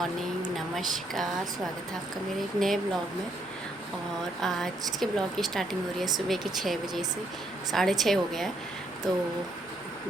Morning, नमस्कार। स्वागत है आपका मेरे एक नए ब्लॉग में। और आज के ब्लॉग की स्टार्टिंग हो रही है सुबह के 6 बजे से। 6:30 हो गया है। तो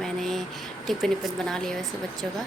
मैंने टिफ़िन विफ़िन बना लिया वैसे बच्चों का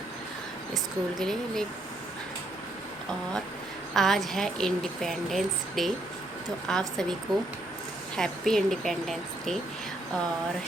स्कूल के लिए। और आज है इंडिपेंडेंस डे, तो आप सभी को हैप्पी इंडिपेंडेंस डे। और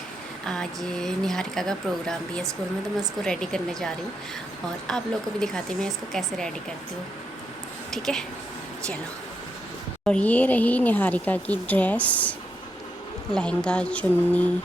आज निहारिका का प्रोग्राम भी है स्कूल में, तो मैं उसको रेडी करने जा रही हूँ और आप लोगों को भी दिखाती हूँ मैं इसको कैसे रेडी करती हूँ। ठीक है, चलो। और ये रही निहारिका की ड्रेस, लहंगा चुन्नी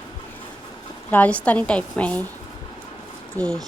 राजस्थानी टाइप में है ये।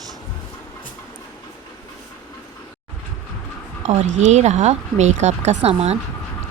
और ये रहा मेकअप का सामान,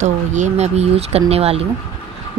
तो ये मैं अभी यूज करने वाली हूँ।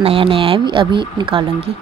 नया नया है, अभी निकालूंगी।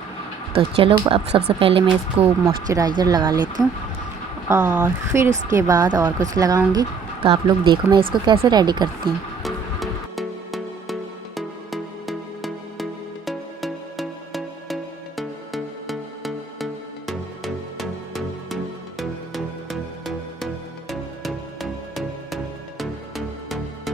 तो चलो, अब सबसे पहले मैं इसको मॉइस्चराइज़र लगा लेती हूँ और फिर उसके बाद और कुछ लगाऊंगी। तो आप लोग देखो मैं इसको कैसे रेडी करती हूँ।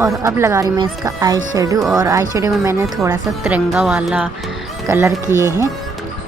और अब लगा रही मैं इसका आई शेडो, और आई शेडो में मैंने थोड़ा सा तिरंगा वाला कलर किए हैं।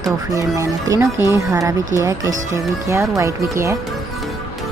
तो फिर मैंने तीनों किए हैं, हरा भी किया है, केसरी भी किया है और वाइट भी किया है।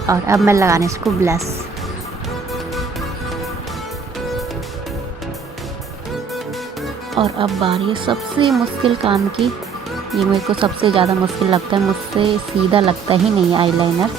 और अब मैं लगाने इसको ब्लश। और अब बारी है सबसे मुश्किल काम की। ये मेरे को सबसे ज़्यादा मुश्किल लगता है, मुझसे सीधा लगता ही नहीं है आईलाइनर।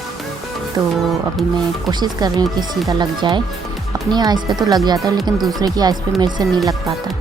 तो अभी मैं कोशिश कर रही हूँ कि सीधा लग जाए। अपनी आइज़ पे तो लग जाता है, लेकिन दूसरे की आइज़ पे मेरे से नहीं लग पाता।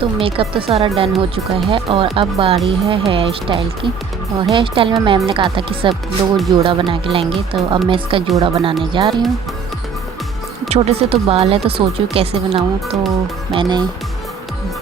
तो मेकअप तो सारा डन हो चुका है और अब बारी है हेयर स्टाइल की। और हेयर स्टाइल में मैम ने कहा था कि सब लोग जोड़ा बना के लाएंगे, तो अब मैं इसका जोड़ा बनाने जा रही हूँ। छोटे से तो बाल है, तो सोचूं कैसे बनाऊँ, तो मैंने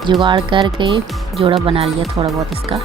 जुगाड़ करके जोड़ा बना लिया थोड़ा बहुत इसका।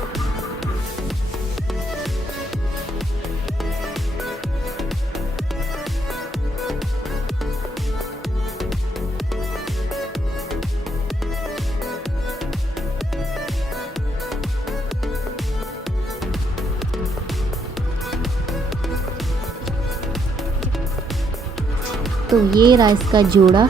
तो ये रहा इसका जोड़ा,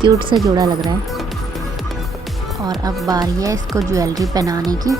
क्यूट सा जोड़ा लग रहा है। और अब बारी है इसको ज्वेलरी पहनाने की।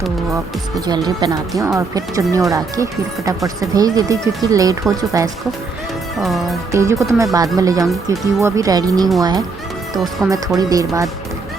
तो अब इसको ज्वेलरी पहनाती हूँ और फिर चुन्नी उड़ा के फिर फटाफट से भेज देती हूँ, क्योंकि लेट हो चुका है इसको। और तेजू को तो मैं बाद में ले जाऊँगी, क्योंकि वो अभी रेडी नहीं हुआ है, तो उसको मैं थोड़ी देर बाद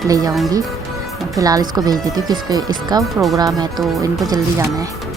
ले जाऊँगी। और फिलहाल इसको भेज देती हूँ कि इसका प्रोग्राम है, तो इनको जल्दी जाना है।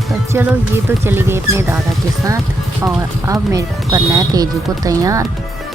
तो चलो, ये तो चली गई अपने दादा के साथ। और अब मेरे को करना है तेजू को तैयार,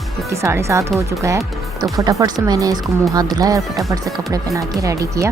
क्योंकि 7:30 हो चुका है। तो फटाफट से मैंने इसको मुँह हाथ धुलाया और फटाफट से कपड़े पहना के रेडी किया।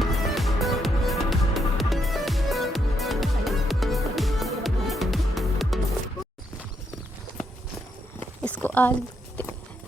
इसको आज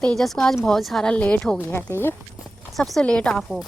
तेजस को आज बहुत सारा लेट हो गया है। तेजस सबसे लेट आप हो।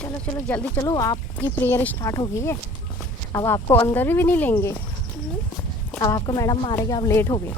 चलो चलो जल्दी चलो, आपकी प्रेयर स्टार्ट हो गई है। अब आपको अंदर भी नहीं लेंगे। अब आपको मैडम मारेगी, आप लेट हो गए।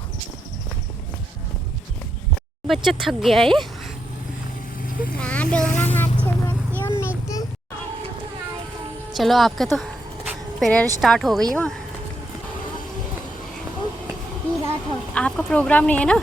बच्चा थक गया है। चलो, आपके तो प्रेयर स्टार्ट हो गई है। आपका प्रोग्राम नहीं है ना?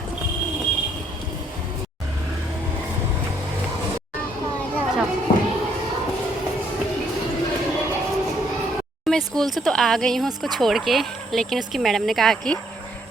मैं स्कूल से तो आ गई हूँ उसको छोड़ के, लेकिन उसकी मैडम ने कहा कि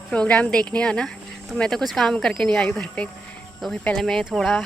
प्रोग्राम देखने आना। तो मैं तो कुछ काम करके नहीं आई हूँ घर पे। तो भी पहले मैं थोड़ा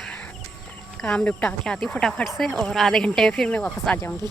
काम निपटा के आती हूँ फटाफट से, और आधे घंटे में फिर मैं वापस आ जाऊँगी।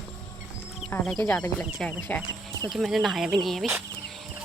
आधा के ज़्यादा भी लग जाएगा शायद, क्योंकि मैंने नहाया भी नहीं है अभी।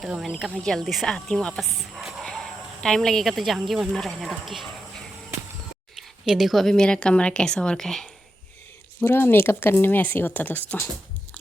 तो मैंने कहा मैं जल्दी से आती हूँ वापस। टाइम लगेगा तो जाऊँगी, वरना रहने दूँगी। ये देखो अभी मेरा कमरा कैसा हो रखा है। पूरा मेकअप करने में ऐसे ही होता है दोस्तों,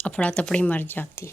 अफड़ा तफड़ी मर जाती है,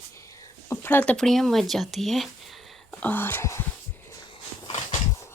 अफड़ा तफड़ी में मच जाती है। और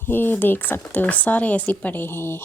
ये देख सकते हो सारे ऐसे पड़े हैं, ये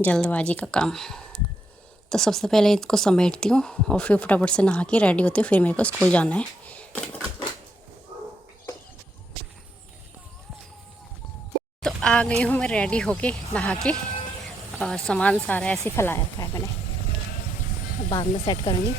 जल्दबाजी का काम। तो सबसे पहले इसको समेटती हूँ और फिर फटाफट से नहा के रेडी होती हूँ, फिर मेरे को स्कूल जाना है। तो आ गई हूँ मैं रेडी होके नहा के, और सामान सारा ऐसे फैलाया रखा है मैंने, बाद में सेट करूँगी।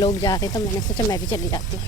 लोग जा रहे तो मैंने सोचा मैं भी चली जाती हूँ।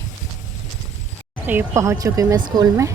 तो ये पहुँच चुकी हूँ मैं स्कूल में,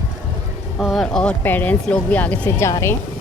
और पेरेंट्स लोग भी आगे से जा रहे हैं।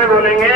बोलेंगे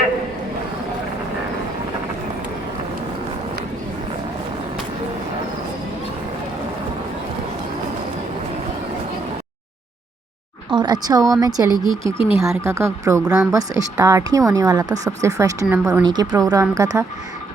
और अच्छा हुआ मैं चली गई, क्योंकि निहारिका का प्रोग्राम बस स्टार्ट ही होने वाला था। सबसे फर्स्ट नंबर उन्हीं के प्रोग्राम का था।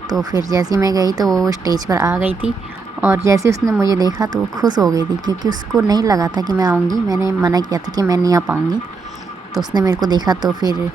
तो फिर जैसे मैं गई तो वो स्टेज पर आ गई थी, और जैसे उसने मुझे देखा तो वो खुश हो गई थी, क्योंकि उसको नहीं लगा था कि मैं आऊँगी। मैंने मना किया था कि मैं नहीं आ पाऊँगी, तो उसने मेरे को देखा तो फिर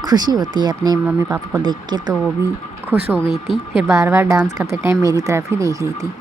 खुशी होती है अपने मम्मी पापा को देख के, तो वो भी खुश हो गई थी। फिर बार बार डांस करते टाइम मेरी तरफ ही देख रही थी।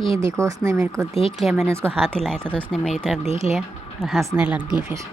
ये देखो, उसने मेरे को देख लिया, मैंने उसको हाथ हिलाया था तो उसने मेरी तरफ देख लिया और हंसने लग गई फिर।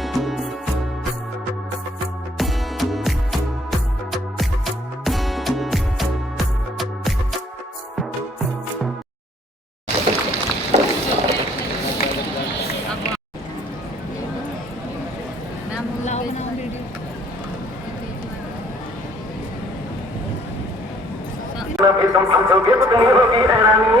भी तुम समझोगे तो नहीं होगी हैरानी,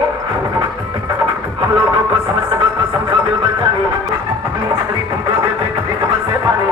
हम लोगों को समझ सको तो समझो दिल बचानी, अपनी छतरी तुमको दे दे कभी तो बरसे पानी।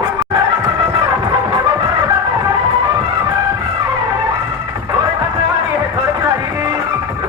थोड़े खतरानी है थोड़े खिलाड़ी,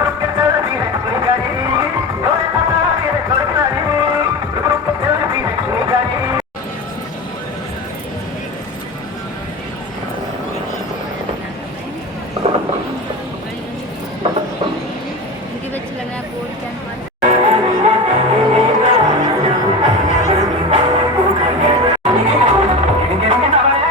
रुक के चल रही है अपनी गाड़ी। थोड़े खतरानी है थोड़े खिलाड़ी, रुक के चल रही है अपनी गाड़ी।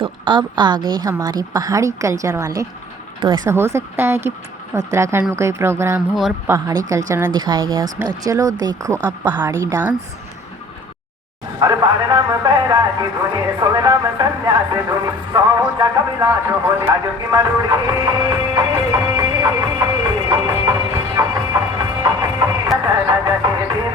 तो अब आ गए हमारी पहाड़ी कल्चर वाले। तो ऐसा हो सकता है कि उत्तराखंड में कोई प्रोग्राम हो और पहाड़ी कल्चर ना दिखाया गया उसमें। तो चलो देखो अब पहाड़ी डांस। अरे पाड़ना में बैरा की धुनी, सोलना में संन्यास धुनी, सौचा कबीला जो होली आजू की मरूड़ी।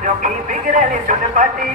जो की बिगड़ेली सुन पाटी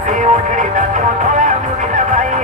से उठड़ी दा तो थोड़ा मुझे भाई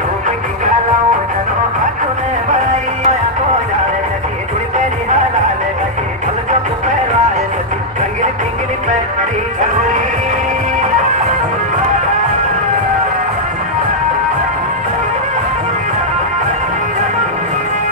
धूप की गालाओ जनो हाथों में भाई आया तो जाने लगी जुड़ी तेरी हालाल लगी चल जो तू पहराए सची रंगीली पिंगली पैरी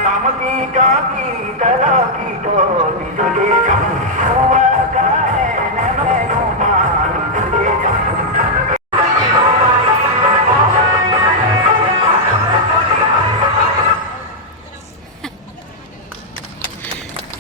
काम की गाकी तला की तो तुझे जम हुआ का है न मैं मान तुझे जम।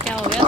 क्या हो गया?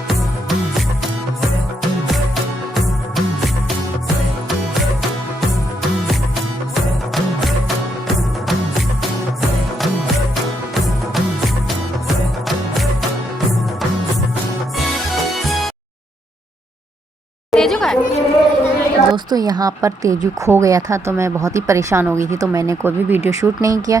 तेजू का है? दोस्तों यहाँ पर तेजू खो गया था तो मैं बहुत ही परेशान हो गई थी, तो मैंने कोई भी वीडियो शूट नहीं किया।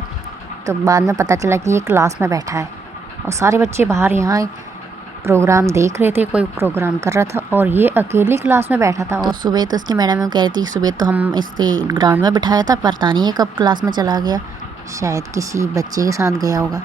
तो बाद में पता चला कि ये क्लास में बैठा है और सारे बच्चे बाहर यहाँ प्रोग्राम देख रहे थे, कोई प्रोग्राम कर रहा था और ये अकेली क्लास में बैठा था। और सुबह तो उसकी मैडम कह रही थी सुबह तो हम इसके ग्राउंड में बिठाया था, पता नहीं है कब क्लास में चला गया, शायद किसी बच्चे के साथ गया होगा।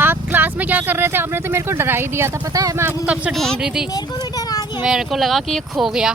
आप क्लास में क्या कर रहे थे? आपने तो मेरे को डरा ही दिया था, पता है। मैं आपको कब से ढूंढ रही थी, मेरे को भी डरा दिया। मेरे को लगा कि ये खो गया।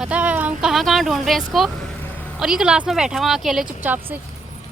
पता है हम कहाँ कहाँ ढूंढ रहे हैं इसको, और ये क्लास में बैठा वहाँ अकेले चुपचाप से।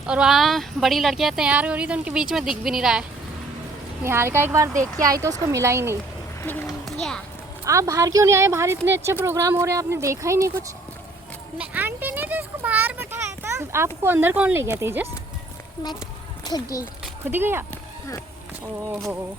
और वहाँ बड़ी लड़कियाँ तैयार हो रही थी, उनके बीच में दिख भी नहीं रहा है। निहारिका एक बार देख के आई तो उसको मिला ही नहीं। आप बाहर क्यों नहीं आए? बाहर इतने अच्छे प्रोग्राम हो रहे हैं, आपने देखा ही नहीं कुछ। मैं आंटी ने तो इसको बाहर बैठाया था। तो आपको अंदर कौन ले गया तेजस? मैं खुद ही। खुद ही गया? हाँ। ओहो।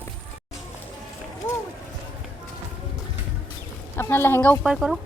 अपना लहंगा ऊपर करो।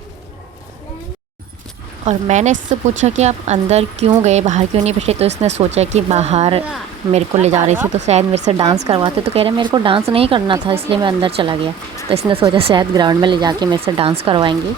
और मैंने इससे पूछा कि आप अंदर क्यों गए, बाहर क्यों नहीं बैठे? तो इसने सोचा कि बाहर मेरे को ले जा रही थी तो शायद मेरे से डांस करवाते, तो कह रहे मेरे को डांस नहीं करना था इसलिए मैं अंदर चला गया। तो इसने सोचा शायद ग्राउंड में ले जाके मेरे से डांस करवाएंगे,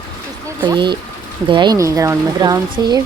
तो ये गया ही नहीं ग्राउंड में। ग्राउंड से ये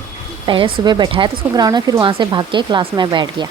पहले सुबह बैठाया था उसको ग्राउंड में, फिर वहाँ से भाग के क्लास में बैठ गया।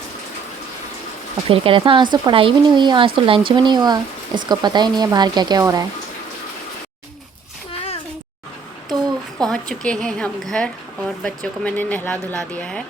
और फिर कह रहा था आज तो पढ़ाई भी नहीं हुई, आज तो लंच भी नहीं हुआ, इसको पता ही नहीं है बाहर क्या क्या हो रहा है। तो पहुंच चुके हैं हम घर और बच्चों को मैंने नहला धुला दिया है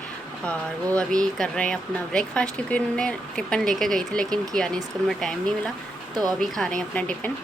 और वो अभी कर रहे हैं अपना ब्रेकफास्ट, क्योंकि उन्होंने टिफ़िन लेके गई थी लेकिन किया नहीं, स्कूल में टाइम नहीं मिला, तो अभी खा रहे हैं अपना टिफ़िन।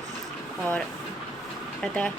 और पता है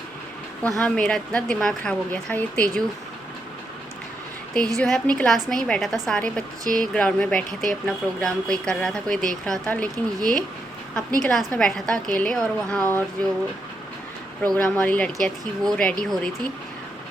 वहाँ मेरा इतना दिमाग ख़राब हो गया था। ये तेजू जो है अपनी क्लास में ही बैठा था, सारे बच्चे ग्राउंड में बैठे थे, अपना प्रोग्राम कोई कर रहा था, कोई देख रहा था, लेकिन ये अपनी क्लास में बैठा था अकेले। और वहाँ और जो प्रोग्राम वाली लड़कियाँ थी वो रेडी हो रही थी,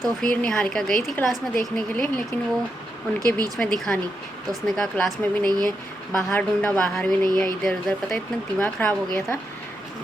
तो फिर निहारिका गई थी क्लास में देखने के लिए, लेकिन वो उनके बीच में दिखा नहीं। तो उसने कहा क्लास में भी नहीं है, बाहर ढूंढा बाहर भी नहीं है, इधर उधर। पता है इतना दिमाग ख़राब हो गया था,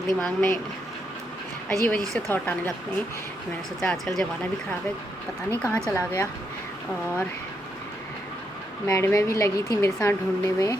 दिमाग में अजीब अजीब से थॉट आने लगते हैं। मैंने सोचा आजकल ज़माना भी ख़राब है, पता नहीं कहाँ चला गया। और मैडमें भी लगी थी मेरे साथ ढूंढने में,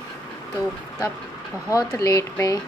तो तब बहुत लेट में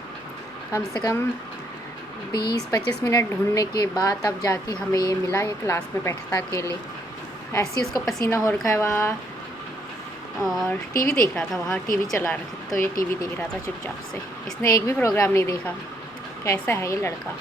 कम से कम 20-25 मिनट ढूंढने के बाद तब जाके हमें ये मिला। ये क्लास में बैठा था अकेले, ऐसे ही उसको पसीना हो रखा है, वहाँ और टीवी देख रहा था, वहाँ टीवी चला रखे तो ये टीवी देख रहा था चुपचाप से। इसने एक भी प्रोग्राम नहीं देखा। कैसा है ये लड़का।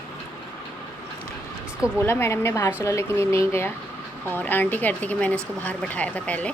इसको बोला मैडम ने बाहर चलो, लेकिन ये नहीं गया। और आंटी कहती कि मैंने इसको बाहर बैठाया था पहले,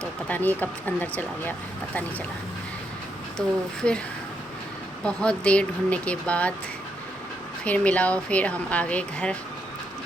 तो पता नहीं ये कब अंदर चला गया, पता नहीं चला। तो फिर बहुत देर ढूंढने के बाद फिर मिला और फिर हम आ गए घर।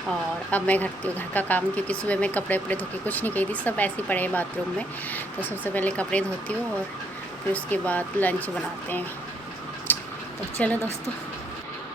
और अब मैं करती हूँ घर का काम, क्योंकि सुबह मैं कपड़े वपड़े धो के कुछ नहीं गई थी, सब ऐसे ही पड़े हैं बाथरूम में। तो सबसे पहले कपड़े धोती हूँ और फिर उसके बाद लंच बनाते हैं। तो चलो दोस्तों,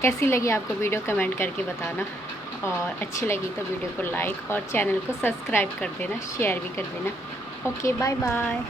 कैसी लगी आपको वीडियो कमेंट करके बताना, और अच्छी लगी तो वीडियो को लाइक और चैनल को सब्सक्राइब कर देना, शेयर भी कर देना। Okay, bye bye.